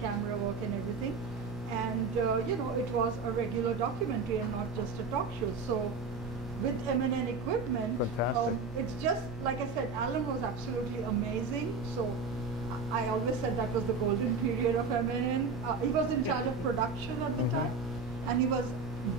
camera work and everything. And you know, it was a regular documentary and not just a talk show. So with M&N equipment, Fantastic. it's just, like I said, Alan was absolutely amazing. So I always said that was the golden period of M&N. He was in charge of production at the time, and he was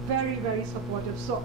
very, very supportive. So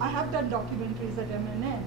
I have done documentaries at M&N,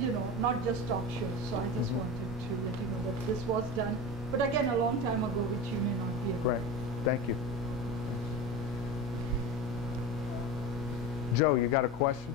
you know, not just talk shows. So I just wanted to let you know that this was done, but again, a long time ago, which you may not be aware. Right. Thank you. Joe, you got a question?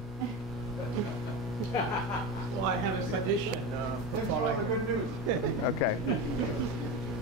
Well, I have a suggestion. Good news. Okay.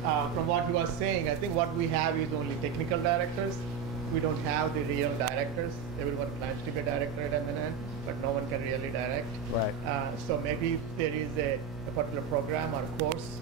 From what he was saying, I think what we have is only technical directors. We don't have the real directors. Everyone plans to be a director at M&N, but no one can really direct. Right. So maybe if there is a particular program or course,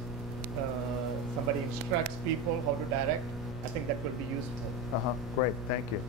somebody instructs people how to direct, I think that could be useful. Great. Thank you.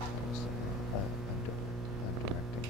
I'm directing.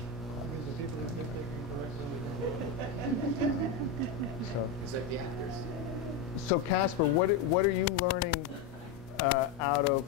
So, It's like the actors. so Casper, what are you learning out of?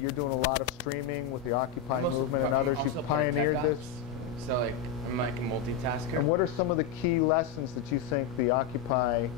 You're doing a lot of streaming with the Occupy movement and others. You pioneered this. So like I'm like a multitasker. And what are some of the key lessons that you think the Occupy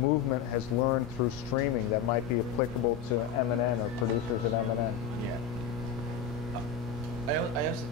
movement has learned through streaming that might be applicable to M&N or producers at M&N? Yeah. I also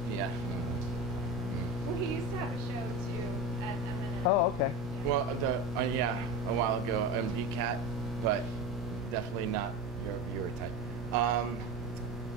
Well, he used to have a show too at M&M. Oh, okay. Well, yeah, a while ago, BCAT, but definitely not your type.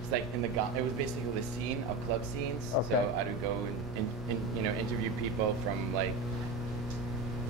It's like in the it was basically the scene of club scenes. Okay. So I would go and you know, interview people from like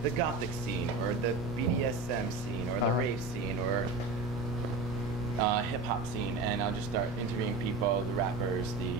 the gothic scene or the BDSM scene or the rave scene or hip hop scene, and I'll just start interviewing people, the rappers, the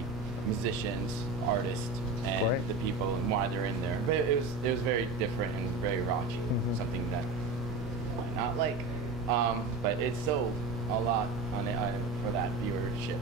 musicians, artists, and the people and why they're in there. But it was very different and very raunchy, something that I might not like, but it sold a lot on it for that viewership.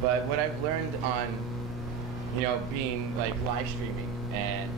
But what I've learned on, you know, being like live streaming, and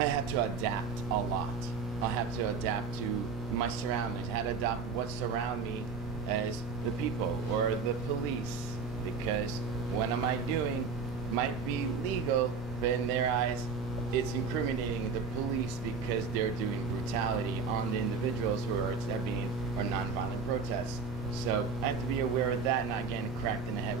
I have to adapt a lot. I have to adapt to my surroundings. I had to adapt what surround me as the people or the police, because what am I doing might be legal, but in their eyes it's incriminating the police because they're doing brutality on the individuals who are stepping or nonviolent protests. So I have to be aware of that, not getting cracked in the head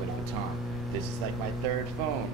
with a baton. This is like my third phone.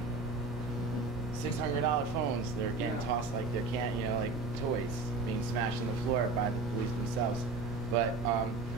$600 phones, they're getting tossed like they're you know, like toys, being smashed on the floor by the police themselves. But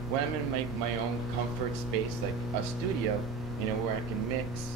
when I'm in my own comfort space, like a studio, you know, where I can mix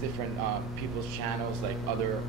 different people's channels, like other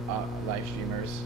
live streamers,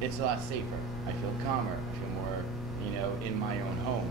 it's a lot safer. I feel calmer. I feel more, you know, in my own home.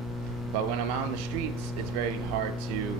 But when I'm out on the streets, it's very hard to,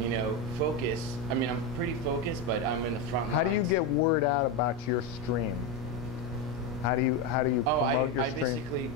you know, focus. I mean, I'm pretty focused, but I'm in the front How lines. do you get word out about your stream? How do you promote your I stream? basically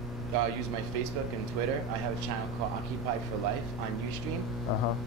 use my Facebook and Twitter. I have a channel called Occupy for Life on Ustream.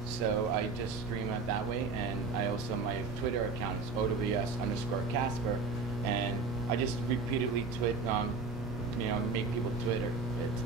So I just stream it that way, and I also, my Twitter account is OWS_Casper, and I just repeatedly you know, make people Twitter it.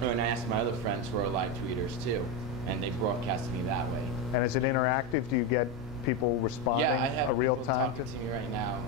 And I ask my other friends who are live tweeters too, and they broadcast me that way. And is it interactive? Do you get people responding? Yeah, I have real people time talking to me right now.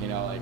You know, like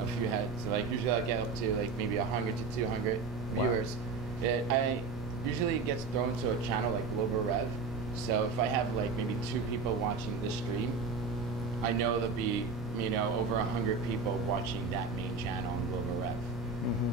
a few heads. So like usually I get up to like maybe 100 to 200 viewers. I usually it gets thrown to a channel like Global Rev. So if I have like maybe 2 people watching this stream, I know there'll be, you know, over 100 people watching that main channel on Global Rev.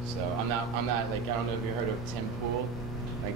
So I'm not like, I don't know if you heard of Tim Pool, like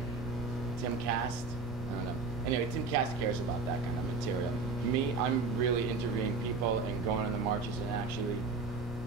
Tim Cast. I don't know. Anyway, Tim Cast cares about that kind of material. Me, I'm really interviewing people and going on the marches and actually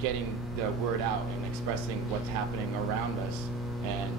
getting the word out and expressing what's happening around us, and,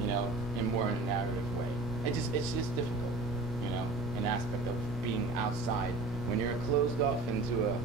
you know, in more in a narrative way. It's just difficult, you know, an aspect of being outside. When you're closed off into a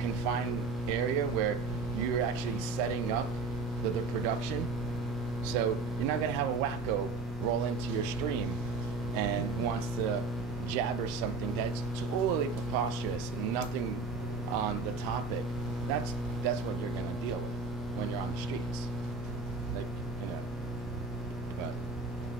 confined area where you're actually setting up the production, so you're not gonna have a wacko roll into your stream and wants to jabber something that's totally preposterous and nothing on the topic. That's what you're gonna deal with when you're on the streets. Like, you know, but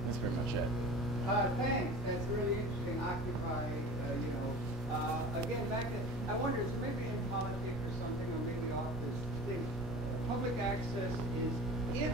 that's pretty much it. Thanks. That's really interesting. Occupy, again, back to, I wonder, is maybe in politics or something, or maybe off this thing, public access is, if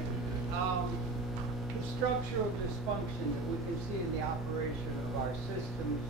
structural dysfunction that we can see in the operation of our systems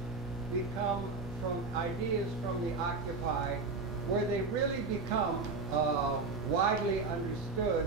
become from ideas from the Occupy, where they really become widely understood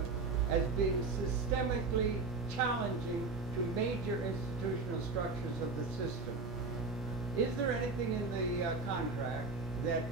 as being systemically challenging to major institutional structures of the system. Is there anything in the contract that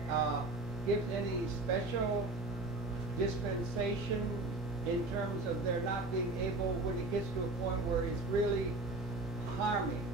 gives any special dispensation in terms of their not being able, when it gets to a point where it's really harming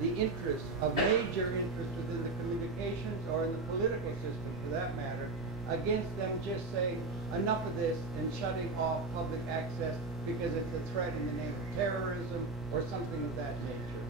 the interests of major interests within the communications or in the political system for that matter, against them just saying enough of this and shutting off public access because it's a threat in the name of terrorism or something of that nature?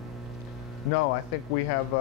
No, I think we have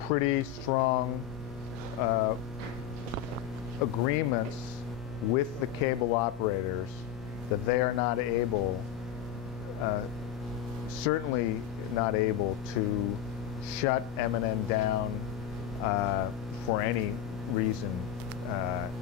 pretty strong agreements with the cable operators that they are not able, certainly not able to shut M&N down for any reason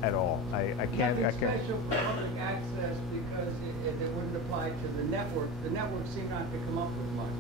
at all. I can't. Special for public access because it wouldn't apply to the network. The network seem not to come up with much,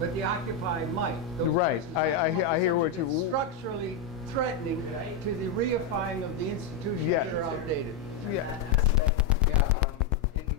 but the Occupy might. Those right. I hear what you. Structurally threatening to the reifying of the institutions Yeah. that are outdated. Yeah. In the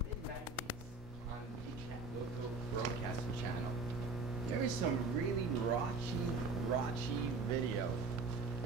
mid-90s, on the local broadcasting channel, there is some really raunchy video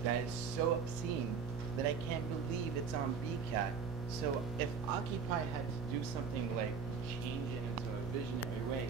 that is so obscene that I can't believe it's on BCAT. So if Occupy had to do something like change it into a visionary way,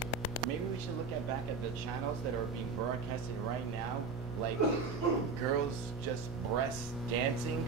maybe we should look back at the channels that are being broadcasted right now, like girls just breast dancing.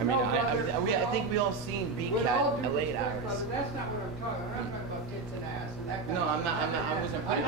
I mean, I think we all seen BCAT at late hours. Brother, that's not what I'm talking about. I'm not talking about tits and ass and that kind No, of I'm not. I wasn't putting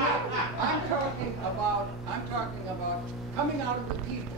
I'm talking about coming out of the people.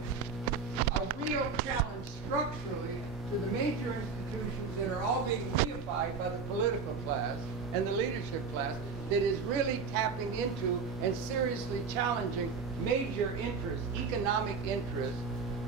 A real challenge structurally to the major institutions that are all being reified by the political class and the leadership class that is really tapping into and seriously challenging major interests, economic interests.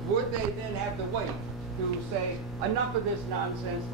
Would they then have the weight to say, enough of this nonsense,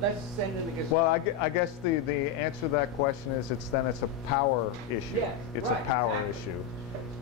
let's send in the gazette? Well, I guess the answer to that question is it's a power issue. Yes, it's right, a power exactly. issue.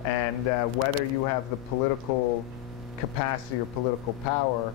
And whether you have the political capacity or political power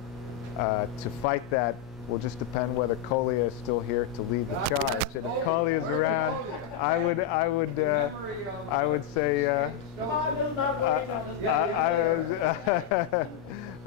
to fight that will just depend whether Colia is still here to lead the charge. And if Colia is around, I would say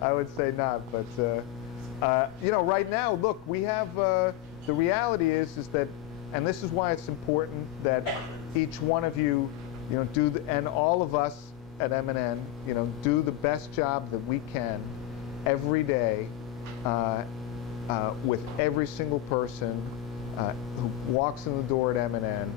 I would say not. But right now, look, we have the reality is that, and this is why it's important that each one of you, and all of us at M&N, do the best job that we can every day with every single person who walks in the door at M&N.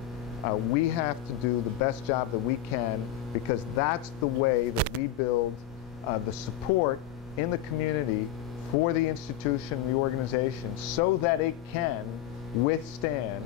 We have to do the best job that we can because that's the way that we build the support in the community for the institution, the organization, so that it can withstand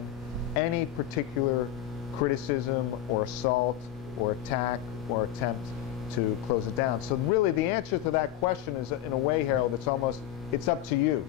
any particular criticism or assault or attack or attempt to close it down. So really the answer to that question is, in a way, Harold, it's up to you,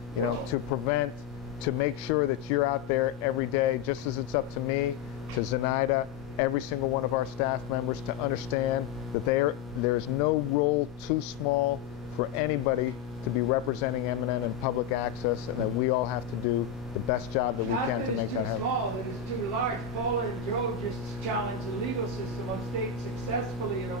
to prevent, to make sure that you're out there every day, just as it's up to me, to Zenaida, every single one of our staff members, to understand that there is no role too small for anybody to be representing M&N and public access, and that we all have to do the best job that we can to make that happen. Not that it's too small, that it's too large. Paula and Joe just challenged the legal system of state successfully in a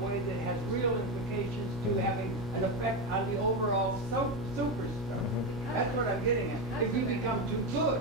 way that has real implications to having an effect on the overall superstructure. That's what I'm getting at. If we become too good,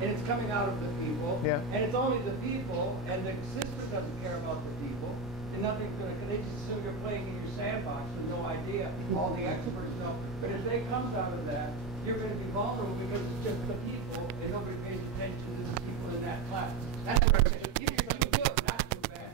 and it's coming out of the people, and it's only the people, and the system doesn't care about the people, and nothing's going to, they just assume you're playing in your sandbox with no idea, all the experts know. But if they comes out of that, you're going to be vulnerable because it's just the people, and nobody pays attention to the people in that class. That's what I'm saying. Give yourself too good, not too bad.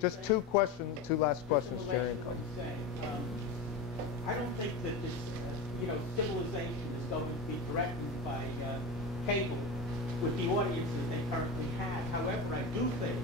Just two last questions, Jerry. I don't think that this, civilization is going to be threatened by cable with the audiences they currently have. However, I do think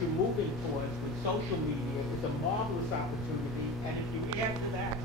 you're moving towards with social media is a marvelous opportunity. And if you add to that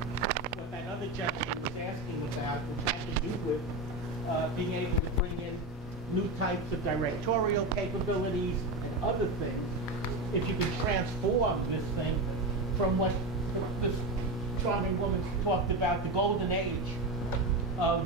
what that other gentleman was asking about, which had to do with being able to bring in new types of directorial capabilities and other things, if you can transform this thing from what this charming woman talked about, the golden age of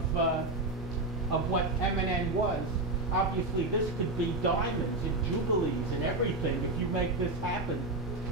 what M&N was. Obviously, this could be diamonds and jubilees and everything if you make this happen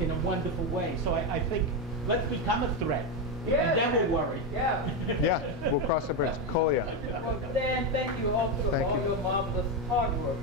in a wonderful way. So I think let's become a threat, and then we'll worry. Yeah. Yeah, we'll cross the bridge. Kolia. Well, Dan, thank you also for Thank all you. your marvelous hard work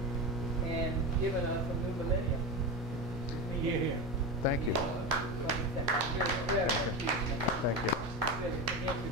and giving us a new millennium. Here, here. Thank you. Thank you. Thank you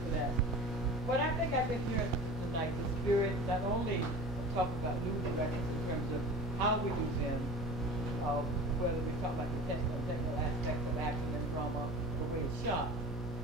for that. But I think I've been hearing tonight the spirit not only talk about new directions in terms of how we do them, whether we talk about the technical aspect of action and drama, the way it's shot,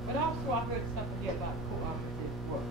but also I heard something here about cooperative work.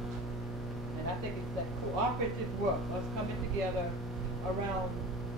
And I think it's that cooperative work, us coming together around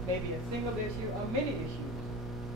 maybe a single issue or many issues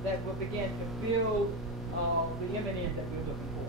that will begin to build the M&N that we're looking for.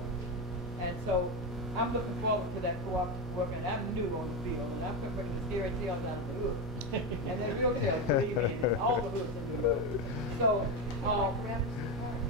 And so I'm looking forward to that cooperative work, and I'm new on the field, and I'm going to bring the scary tails out of the hood. And then real tails, believe me, all the hoods in the hood. So,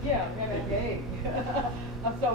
yeah, hey. So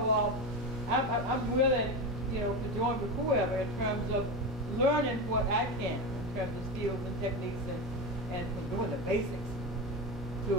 I'm willing, to join with whoever in terms of learning what I can in terms of skills and techniques and from doing the basics to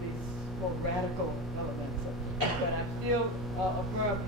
these more radical elements. But I'm still a firm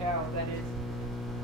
Harold, that is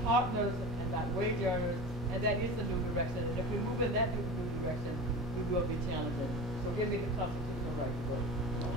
partners and not wage earners, and that is the new direction. And if we move in that new direction, we will be challenging. So give me the constitutional right to vote,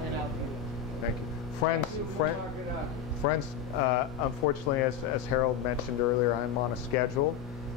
and I'll do it. Thank you. Friends, unfortunately, as Harold mentioned earlier, I'm on a schedule,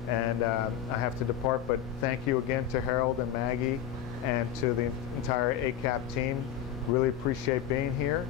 and I have to depart, but thank you again to Harold and Maggie and to the entire ACAP team. Really appreciate being here,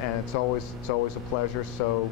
and it's always a pleasure. So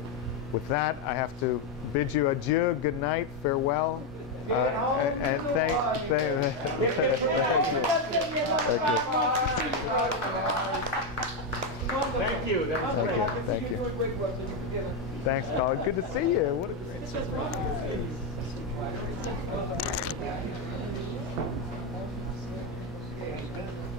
with that, I have to bid you adieu, good night, farewell, and thank you. Thank you. That was great. Thank you. Thanks, Colin. Good to see you. What a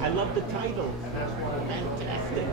I love the title. Fantastic.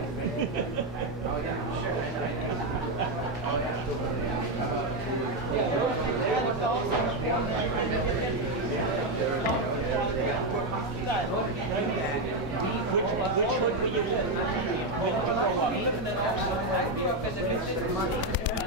Which hood were you in?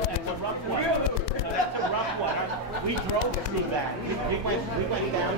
That's a rough one. That's a rough one. We drove through that. We went down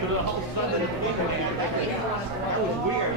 to the whole southern thing there. That was weird.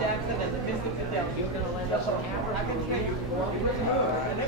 Jackson and the Mississippi Delta. I can tell you,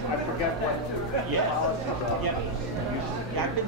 I forgot that too. Yes. Yeah. I've been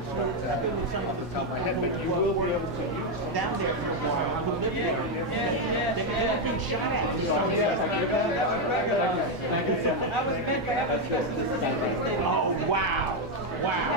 with some of the people who will be able to use down there for a while, who live there. They've been shot at. I was meant for ever. Oh, wow. Wow.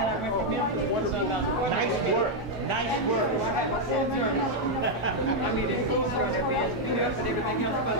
Nice work. Nice work. I have a full journey. I mean, it's full journey, being beat up and everything else, but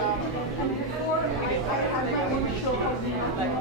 And before I want to show how we like,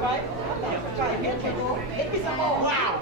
right? Try to hit me some more. Wow.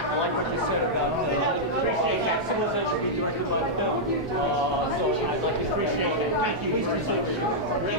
I like what you said about appreciate that. Schools that should be directed by the bill. So I'd like to appreciate that. Thank you.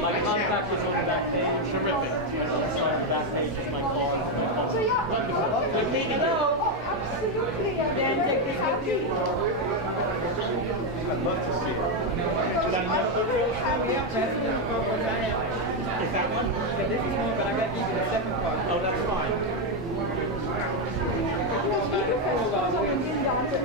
My contact was on the back page. Terrific. So on the back page is my card. So yeah. Wonderful. Good meeting you. Oh, absolutely. And Then take this with you. I'd love to see it. Is that enough for you? Yeah, that's the purpose I have. Is that one? But this is one, but I got to give you the second part. Oh, that's fine.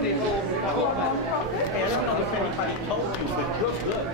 Hey, I don't know if anybody told you, but you're good.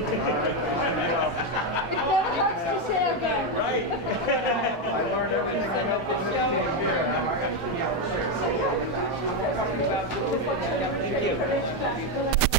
it never hurts to say again. Right. I learned everything I know from this team here. Thank you.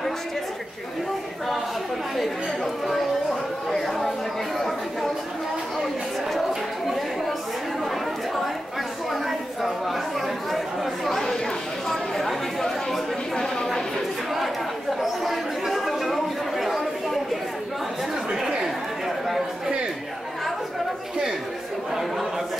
Which district are you in?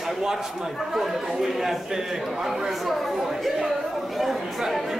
I watched my foot go in that big. I'm ready for it.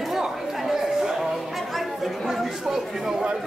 You are. When we spoke, you know, right?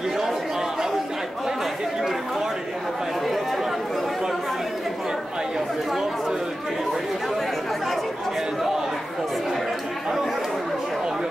You know, I planned on hitting you with a card and if I had but I would love to do a radio show and I don't have a radio show. Oh, you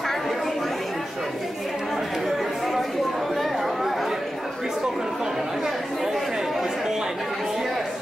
have a TV show? We spoke on the phone, right? Okay, was Paul and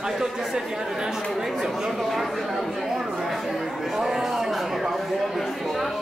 I thought you said you had a national radio show. No, I was on a national radio show about mortgage fraud.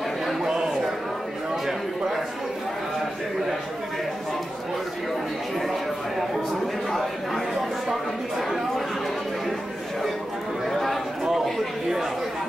Oh, yeah.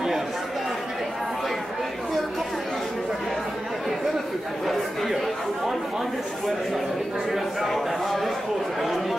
On this website, that's supposed to be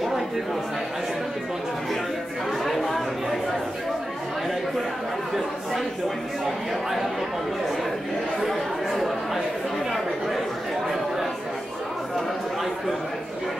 what I did was I spent a bunch of years and I put the site buildings I have up on website. So I figured out a way that I could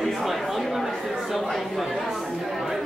use my unlimited cell phone minutes, right?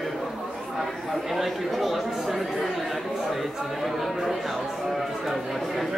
And I can call every senator in the United States and every member of the House. I just gotta watch that.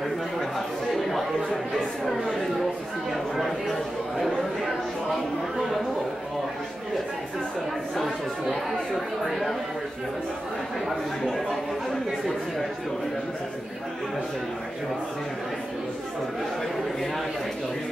Every member of the House. And you also see me on the right hand. Hello. Yes, this is so-and-so's office. Yes. I didn't say senator too. This is an example. Yeah, I can tell you.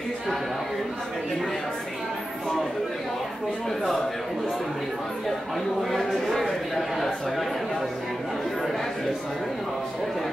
Please look it up. Are you aware of this? Yes, I am. Yes, I am. Okay.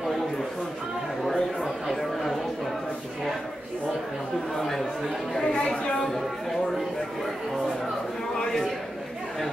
All over the country. All from California, all from Texas, all from Florida, and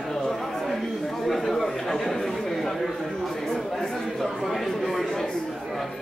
right,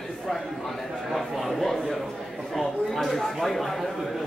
I had to build.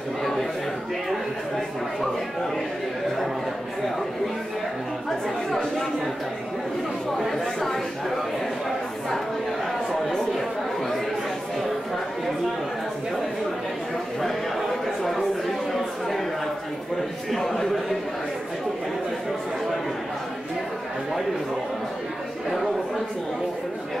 I widened it all. And I wrote a pencil all for them. Then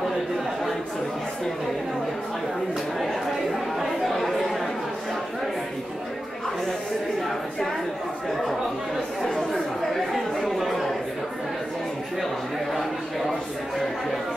I did a blank so they could scan it in and then type in the name. And I said, yeah, I said to this guy, because it's so well over. They got in jail and they're not in jail, so they got in jail.